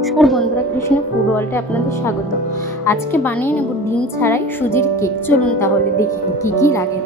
নমস্কার বন্ধুরা, কৃষ্ণ ফুড ওয়ার্ল্ডে আপনাদের স্বাগত। আজকে বানিয়ে নেব ডিম ছাড়াই সুজির কেক। চলুন তাহলে দেখি কী কী লাগে।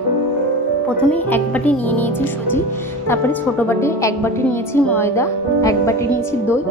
প্রথমেই এক বাটি নিয়ে নিয়েছি সুজি, তারপরে ছোটো বাটির এক বাটি নিয়েছি ময়দা, এক বাটি নিয়েছি দই,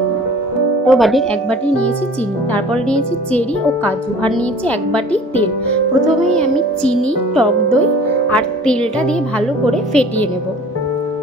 ছোটো বাটির এক বাটি নিয়েছি চিনি, তারপরে নিয়েছি চেরি ও কাজু, আর নিয়েছি এক বাটি তেল। প্রথমেই আমি চিনি, টক দই আর তেলটা দিয়ে ভালো করে ফেটিয়ে নেব।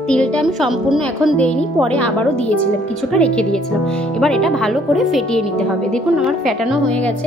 তেলটা আমি সম্পূর্ণ এখন দেইনি, পরে আবারও দিয়েছিলাম, কিছুটা রেখে দিয়েছিলাম। এবার এটা ভালো করে ফেটিয়ে নিতে হবে। দেখুন আমার ফেটানো হয়ে গেছে।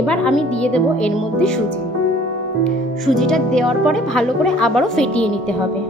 এবার আমি দিয়ে দেব এর মধ্যে সুজিটা দেওয়ার পরে ভালো করে আবারও ফেটিয়ে নিতে হবে,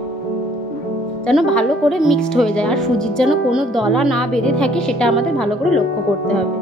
যেন ভালো করে মিক্সড হয়ে যায়। আর সুজির যেন কোনো দলা না বেঁধে থাকে, সেটা আমাদের ভালো করে লক্ষ্য করতে হবে।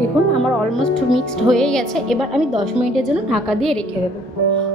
দেখুন আমার অলমোস্ট মিক্সড হয়ে গেছে। এবার আমি 10 মিনিটের জন্য ঢাকা দিয়ে রেখে দেবো।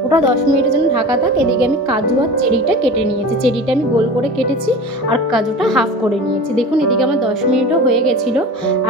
ওটা 10 মিনিটের জন্য ঢাকা থাক। এদিকে আমি কাজু আর চেরিটা কেটে নিয়েছি। চেরিটা আমি গোল করে কেটেছি আর কাজুটা হাফ করে নিয়েছি। দেখুন এদিকে আমার 10 মিনিটও হয়ে গেছিলো।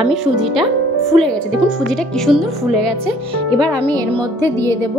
আমি সুজিটা ফুলে গেছে, দেখুন সুজিটা কি সুন্দর ফুলে গেছে। এবার আমি এর মধ্যে দিয়ে দেব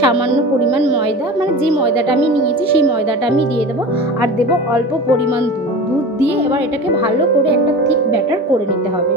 সামান্য পরিমাণ ময়দা, মানে যে ময়দাটা আমি নিয়েছি সেই ময়দাটা আমি দিয়ে দেবো। আর দেব অল্প পরিমাণ দুধ দিয়ে এবার এটাকে ভালো করে একটা থিক ব্যাটার করে নিতে হবে।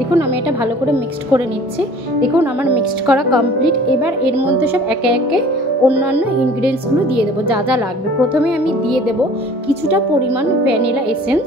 দেখুন আমি এটা ভালো করে মিক্সড করে নিচ্ছি। দেখুন আমার মিক্সড করা কমপ্লিট। এবার এর মধ্যে সব একে একে অন্যান্য ইনগ্রিডিয়েন্টসগুলো দিয়ে দেবো, যা যা লাগবে। প্রথমে আমি দিয়ে দেবো কিছুটা পরিমাণ ভ্যানিলা এসেন্স,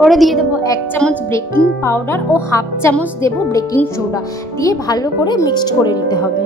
পরে দিয়ে দেবো 1 চামচ বেকিং পাউডার ও হাফ চামচ দেবো বেকিং সোডা, দিয়ে ভালো করে মিক্সড করে নিতে হবে।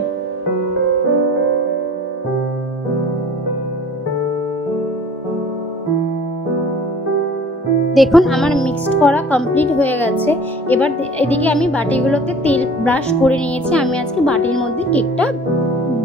দেখুন আমার মিক্সড করা কমপ্লিট হয়ে গেছে। এবার এদিকে আমি বাটিগুলোতে তেল ব্রাশ করে নিয়েছি। আমি আজকে বাটির মধ্যে কেকটা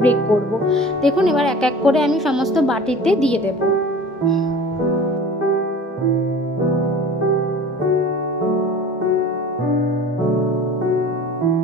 বেক করব। দেখুন এবার এক এক করে আমি সমস্ত বাটিতে দিয়ে দেব।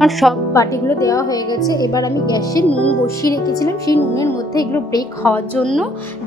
আর সব বাটিগুলো দেওয়া হয়ে গেছে। এবার আমি গ্যাসে নুন বসিয়ে রেখেছিলাম, সেই নুনের মধ্যে এগুলো বেক হওয়ার জন্য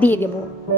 দিয়ে দেব।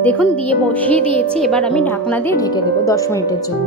দেখুন দিয়ে বসিয়ে দিয়েছি। এবার আমি ঢাকনা দিয়ে ঢেকে দেবো 10 মিনিটের জন্য।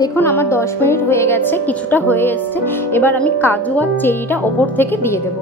দেখুন আমার 10 মিনিট হয়ে গেছে, কিছুটা হয়ে এসছে। এবার আমি কাজু আর চেরিটা ওপর থেকে দিয়ে দেব।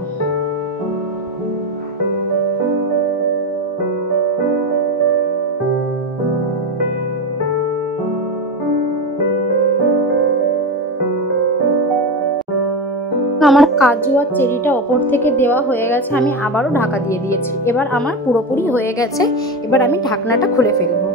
আমার কাজু আর চেরিটা ওপর থেকে দেওয়া হয়ে গেছে। আমি আবারও ঢাকা দিয়ে দিয়েছি। এবার আমার পুরোপুরি হয়ে গেছে। এবার আমি ঢাকনাটা খুলে ফেলবো।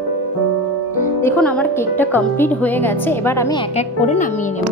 দেখুন আমার কেকটা কমপ্লিট হয়ে গেছে। এবার আমি এক এক করে নামিয়ে নেব।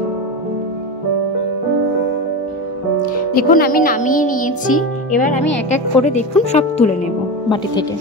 দেখুন আমি নামিয়ে নিয়েছি। এবার আমি এক এক করে দেখুন সব তুলে নেব বাটি থেকে।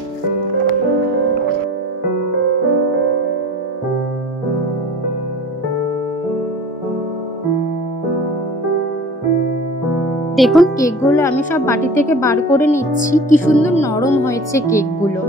দেখুন কেকগুলো আমি সব বাটি থেকে বার করে নিচ্ছি। কি সুন্দর নরম হয়েছে কেকগুলো।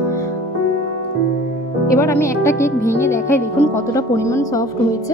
এবার আমি একটা কেক ভেঙে দেখাই। দেখুন কতটা পরিমাণ সফট হয়েছে।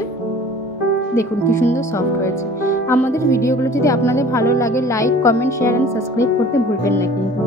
দেখুন কি সুন্দর সফট হয়েছে। আমাদের ভিডিওগুলো যদি আপনাদের ভালো লাগে, like, comment, share and subscribe করতে ভুলবেন না কিন্তু।